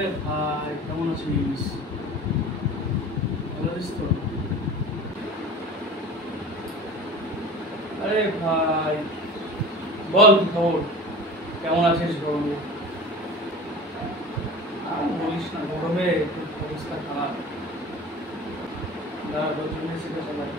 আরে ভাই কেমন আছিস? ভালো আছিস তো? আরে ভাই বল কি খবর, কেমন আছিস গরমে? আর বলিস না, গরমে খুব অবস্থা খারাপ। দাঁড়া তোর জন্য সেটা চালাই।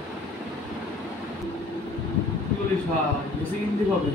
কি বলিস ভাই, এসি কিনতে হবে?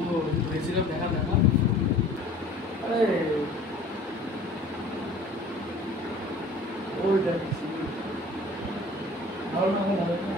ও এসিটা দেখা দেখা। আরে ওইটা এসি ভালো না, ভালো না।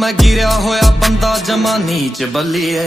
मैं गिरया होया बंदा जमा नीच बल्लिए।